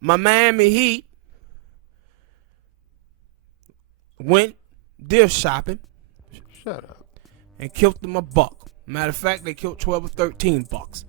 my Miami Heat went gift shopping. Shut up. And killed them $1. Matter of fact, they killed 12 or 13 bucks.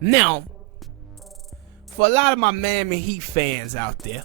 Now, for a lot of my Miami Heat fans out there,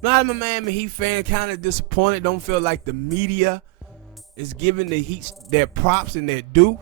a lot of my Miami Heat fans kind of disappointed, don't feel like the media is giving the Heat their props and their due.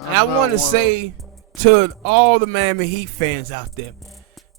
And I want to say to all the Miami Heat fans out there,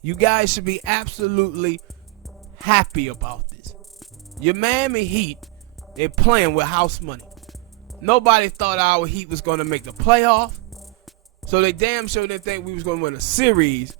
you guys should be absolutely happy about this. Your Miami Heat, they're playing with house money. Nobody thought our Heat was going to make the playoff. So they damn sure didn't think we was going to win a series.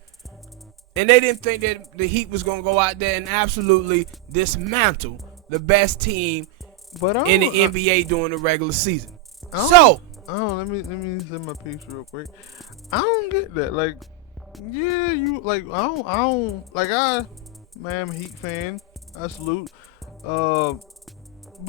And they didn't think that the Heat was going to go out there and absolutely dismantle the best team in the NBA during the regular season. Let me say my piece real quick. I don't get that. Like, yeah, you like I don't Miami Heat fan. I salute. But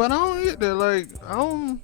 I don't get that. Like, I don't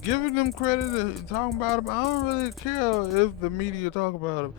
giving them credit and talking about them. I don't really care if the media talk about them.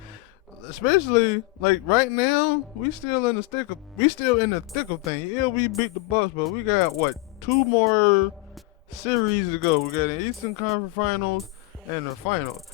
Especially like right now, we still in the thick of things. Yeah, we beat the Bucks, but we got 2 more series to go. We got the Eastern Conference Finals and the finals.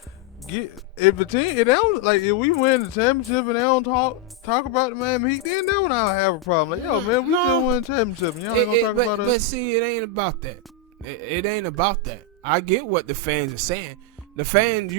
If we win the championship and they don't talk about the Miami Heat, then they would not have a problem. Like, yo, man, we still win the championship. And y'all ain't gonna talk about us. But see, it ain't about that. It ain't about that. I get what the fans are saying. The fans,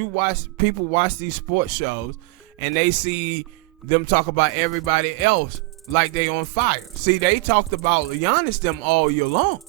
people watch these sports shows and they see them talk about everybody else like they on fire. See, they talked about Giannis them all year long.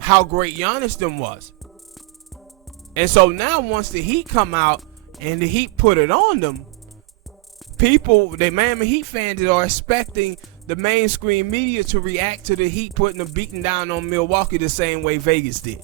How great Giannis them was. And so now once the Heat come out and the Heat put it on them, the Miami Heat fans are expecting the mainstream media to react to the Heat putting a beating down on Milwaukee the same way Vegas did.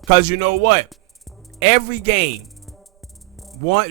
Because you know what? Every game,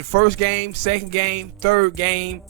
first game, second game, third game,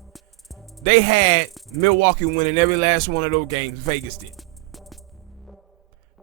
they had Milwaukee winning every last one of those games. Vegas did.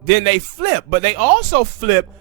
Then they flipped, but they also flipped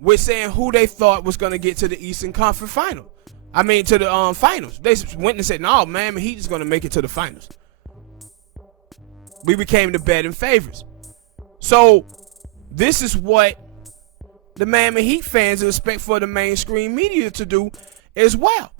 with saying who they thought was going to get to the Eastern Conference Final. I mean, to the finals. They went and said, no, Miami Heat is going to make it to the finals. We became the betting favorites. So this is what the Miami Heat fans expect for the mainstream media to do as well.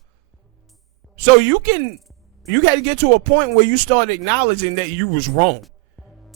So you got to get to a point where you start acknowledging that you was wrong.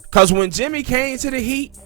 Because when Jimmy came to the Heat,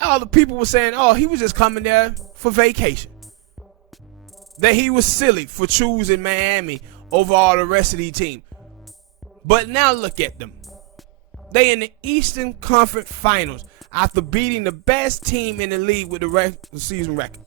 all the people were saying, oh, he was just coming there for vacation. That he was silly for choosing Miami over all the rest of the team. But now look at them. They in the Eastern Conference Finals after beating the best team in the league with the regular season record.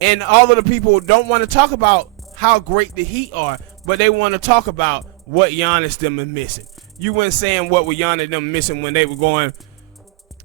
And all of the people don't want to talk about how great the Heat are, but they want to talk about what Giannis them is missing. You weren't saying what were Giannis them missing when they were going,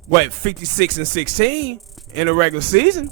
56-16 in the regular season.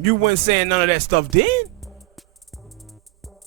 You weren't saying none of that stuff then.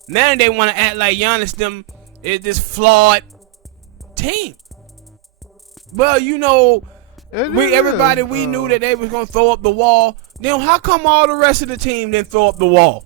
Now they want to act like Giannis them is this flawed team. Well, you know, everybody knew that they was going to throw up the wall. Then how come all the rest of the team didn't throw up the wall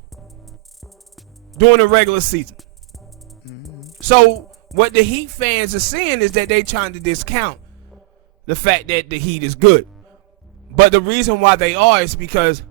during the regular season? So what the Heat fans are saying is that they trying to discount the fact that the Heat is good. But the reason why they are is because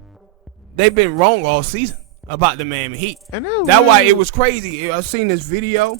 they've been wrong all season about the Miami Heat. That's why it was crazy. I've seen this video.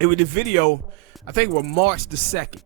It was the video, I think it was March the 2nd.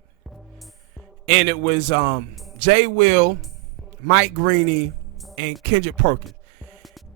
And it was Jay Will, Mike Greeny, and Kendrick Perkins.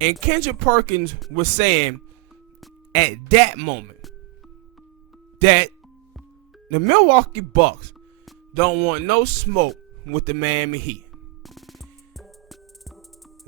And Kendrick Perkins was saying at that moment that the Milwaukee Bucks don't want no smoke with the Miami Heat.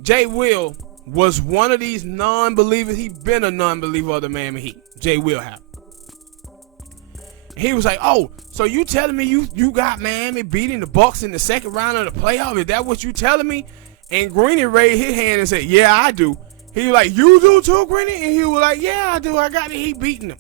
Jay Will was one of these non-believers. He been a non-believer of the Miami Heat. Jay Will have. He was like, oh, so you telling me you got Miami beating the Bucks in the second round of the playoff? Is that what you telling me? And Greeny raised his hand and said, yeah, I do. He was like, you do too, Greeny? And he was like, yeah, I do. I got the Heat beating them.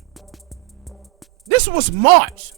This was March.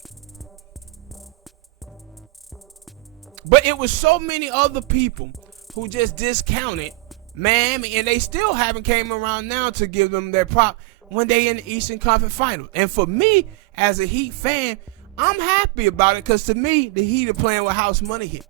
But it was so many other people who just discounted Miami, and they still haven't came around now to give them their prop when they in the Eastern Conference Finals. And for me, as a Heat fan, I'm happy about it because to me, the Heat are playing with house money here.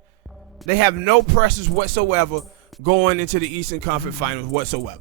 They have no pressures whatsoever going into the Eastern Conference Finals whatsoever.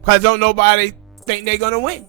Because don't nobody think they're going to win.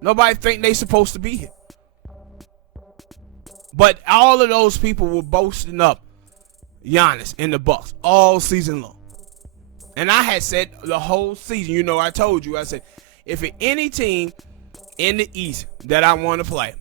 Nobody think they supposed to be here. But all of those people were boasting up Giannis in the Bucks all season long. And I had said the whole season, I told you, I said, if any team in the East that I want to play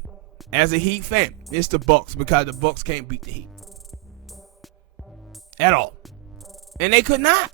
as a Heat fan, it's the Bucks, because the Bucks can't beat the Heat at all. And they could not.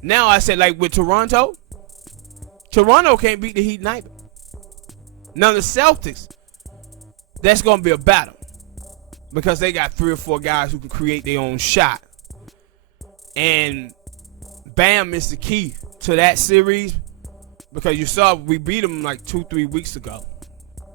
Now I said, like with Toronto can't beat the Heat neither. Now the Celtics, that's going to be a battle because they got 3 or 4 guys who can create their own shot. And Bam is the key to that series because you saw we beat them like 2-3 weeks ago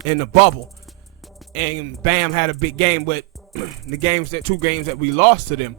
in the bubble. And Bam had a big game, but the 2 games that we lost to them,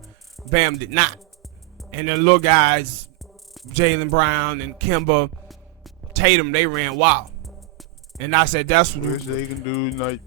Bam did not. And the little guys, Jaylen Brown and Kemba, Tatum, they ran wild. And I said, that's what they can do tonight.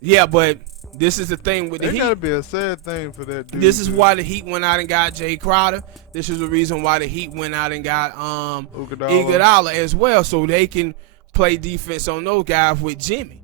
Yeah, but this is the thing with the Heat. It gotta be a sad thing for that dude. This is why the Heat went out and got Jay Crowder. This is the reason why the Heat went out and got Iguodala as well, so they can play defense on those guys with Jimmy.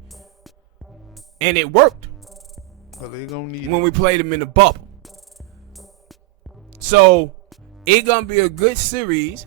And it worked. Well, they gonna need when we played them in the bubble. So it's gonna be a good series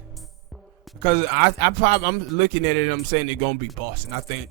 because I'm looking at it and I'm saying they're gonna be Boston. I think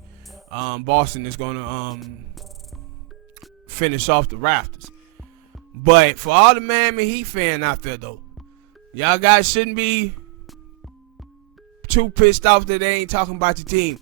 Boston is gonna finish off the Raptors. But for all the Miami Heat fans out there though, y'all guys shouldn't be too pissed off that they ain't talking about your team.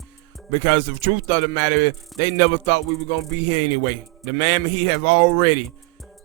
Because the truth of the matter is, they never thought we were going to be here anyway. The Miami Heat have already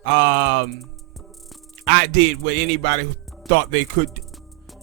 outdid what anybody thought they could do.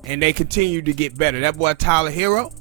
And they continue to get better. That boy Tyler Hero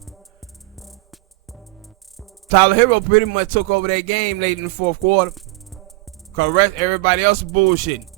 pretty much took over that game late in the fourth quarter. Because everybody else was bullshitting.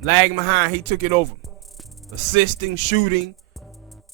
Lagging behind, he took it over. Assisting, shooting,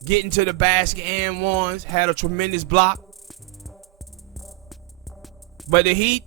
getting to the basket and ones. Had a tremendous block. But the Heat,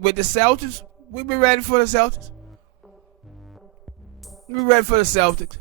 with the Celtics, we be ready for the Celtics. We ready for the Celtics.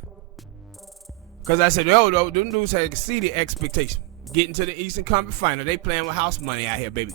Because I said, them dudes had exceeded expectation. Getting to the Eastern Conference Final. They playing with house money out here, baby.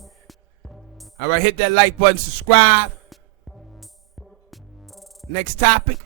All right, hit that like button, subscribe. Next topic.